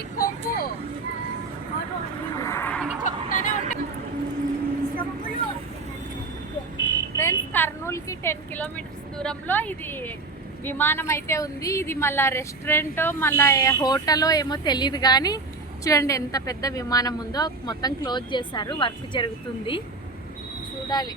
నీ కొవ్వు చెప్తానే ఉంటాను. ఫ్రెండ్స్, కర్నూలుకి 10 కిలోమీటర్స్ దూరంలో ఇది విమానం అయితే ఉంది. ఇది మళ్ళీ రెస్టారెంట్ మళ్ళీ హోటల్ ఏమో తెలియదు, కానీ చూడండి ఎంత పెద్ద విమానం ఉందో. మొత్తం క్లోజ్ చేశారు, వర్క్ జరుగుతుంది. చూడాలి.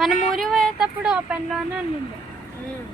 మనం ఊరి పోయేటప్పుడు ఓపెన్లోనే ఉంది,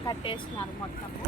కట్టేసినారు మొత్తము.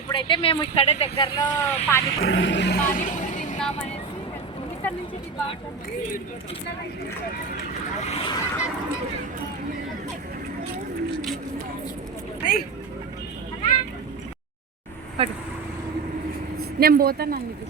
ఇప్పుడైతే మేము ఇక్కడే దగ్గరలో పానీపూరి తిందామనేసి ఇక్కడ నుంచి నేను పోతాను అందుకు.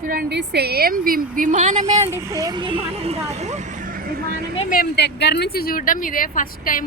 చూడండి, సేమ్ విమానమే అండి, సేమ్ విమానం కాదు, విమానమే. మేము దగ్గర నుంచి చూడడం ఇదే ఫస్ట్ టైం.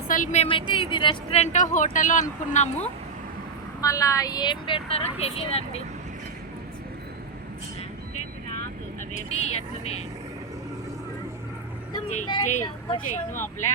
అసలు మేమైతే ఇది రెస్టారెంట్ హోటల్ అనుకున్నాము, మళ్ళా ఏం పెడతారో తెలియదండి. అదేంటి అట్లనే నువ్వు అప్లై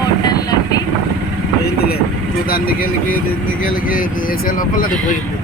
హోటల్ అండి. అందుకెళ్ళకి వేసే లోపల అది పోయింది.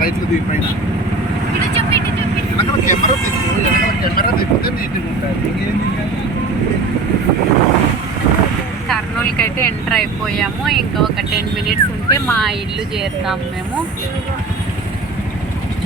లైట్లు దిగిపోయిన కెమెరా తిప్పితే నీట్గా ఉంటుంది. కర్నూలుకి అయితే ఎంటర్ అయిపోయాము. ఇంకా ఒక 10 మినిట్స్ ఉంటే మా ఇల్లు చేరుతాము మేము.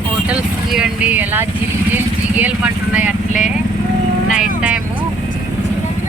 హోటల్స్ చూడండి ఎలా జిగేలమంటున్నాయి. అట్లే నైట్ టైము,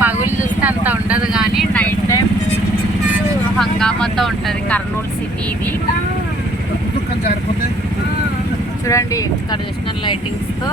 పగులు చూస్తే అంత ఉండదు, కానీ నైట్ టైం హంగామాతో ఉంటుంది కర్నూలు సిటీ. ఇది చూడండి ట్రెడిషనల్ లైటింగ్స్తో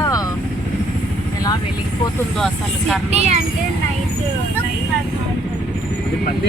ఎలా వెలిగిపోతుందో అసలు. కర్నూలు అంటే నైట్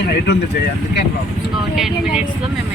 హైట్ ఉంది, 10 మినిట్స్లో మేము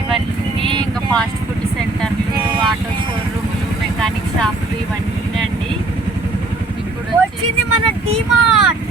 ఇవన్నీ ఇంకా ఫాస్ట్ ఫుడ్ సెంటర్లు, ఆటో షోరూమ్లు, మెకానిక్ షాపులు ఇవన్నీ అండి. ఇప్పుడు వచ్చింది మన డీమార్ట్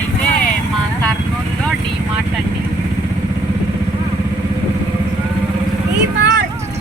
అయితే మా కర్నూలులో డీమార్ట్ అండి.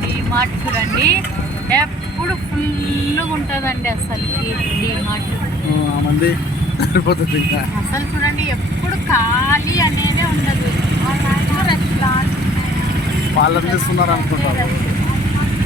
డీమార్ట్ చూడండి ఎప్పుడు ఫుల్గా ఉంటుందండి అసలు. డీమార్ట్ అసలు చూడండి ఎప్పుడు ఖాళీ అనేది ఉండదు. వాళ్ళని చేస్తున్నారు అనుకుంటారు,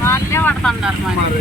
వాళ్ళే పడుతున్నారు మరి.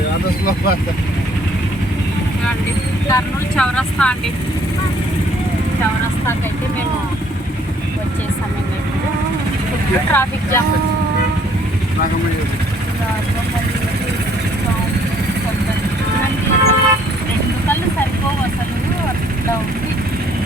చూడండి కర్నూలు చౌరస్తా అండి. చౌరస్తాకి అయితే మేము వచ్చేసాం. ఇంకా ట్రాఫిక్ జామ్. 2 కళ్ళు సరిపోవు అసలు, అట్లా ఉంది.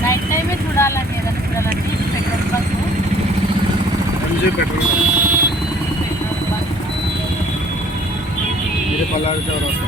నైట్ టైమే చూడాలండి, ఏదైనా చూడాలంటే పెట్రోల్ బస్సు.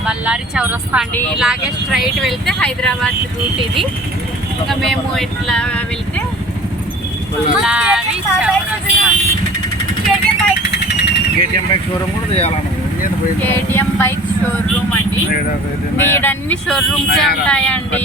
బళ్ళారి చౌరస్తా అండి. ఇలాగే స్ట్రైట్ వెళ్తే హైదరాబాద్ రూట్ ఇది. ఇంకా మేము ఇట్లా వెళ్తే బళ్ళారి చౌరస్తా. కేటీఎం బైక్ షోరూమ్ కూడా చేయాలన్నా. కేటీఎం బైక్ షోరూమ్ అండి. ఈడన్ని షోరూమ్సే ఉంటాయండి.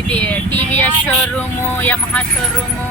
ఇది టీవీఎస్ షోరూము, యమహా షోరూము,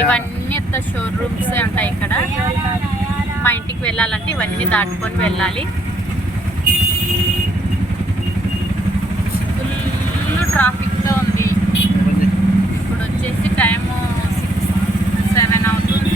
ఇవన్నీ షోరూమ్సే ఉంటాయి ఇక్కడ. మా ఇంటికి వెళ్ళాలంటే ఇవన్నీ దాటుకొని వెళ్ళాలి. ఫుల్ ట్రాఫిక్తో ఉంది. ఇప్పుడు వచ్చేసి టైము 6-7 అవుతుంది.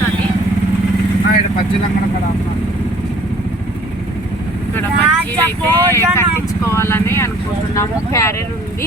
ఇక్కడ బజ్జీలు అయితే కట్టించుకోవాలని అనుకుంటున్నాము. క్యారియర్ ఉంది.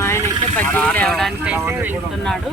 ఆయన అయితే బజ్జీలు తేవడానికి అయితే వెళ్తున్నాడు.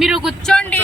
మీరు కూర్చోండి.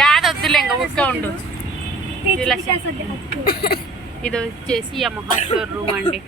యాదొద్దులే, ఇంకా ఊరికే ఉండు. ఇది వచ్చేసి యమహా షోరూమ్ అండి.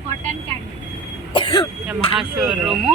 Yamaha showroom.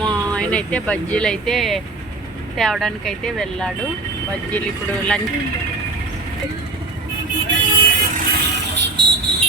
మా ఆయన అయితే బజ్జీలు అయితే తేవడానికి అయితే వెళ్ళాడు. బజ్జీలు ఇప్పుడు లంచ్.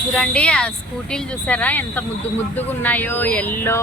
చూడండి ఆ స్కూటీలు చూసారా ఎంత ముద్దుగా ఉన్నాయో. Yellow,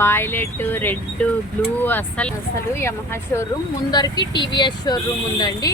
violet, red, blue. అసలు యమహా షోరూమ్ ముందరికి టీవీఎస్ షోరూమ్ ఉందండి.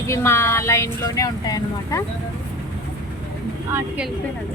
ఇవి మా లైన్లోనే ఉంటాయన్నమాట. వాటికి వెళ్ళిపోయినాడు.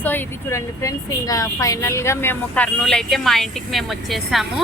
సో ఇది చూడండి ఫ్రెండ్స్, ఇంకా ఫైనల్గా మేము కర్నూలు అయితే మా ఇంటికి మేము వచ్చేసాము.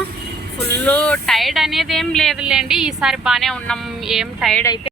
ఫుల్ టైర్డ్ అనేది ఏం లేదులేండి, ఈసారి బాగానే ఉన్నాం, ఏం టైర్డ్ అయితే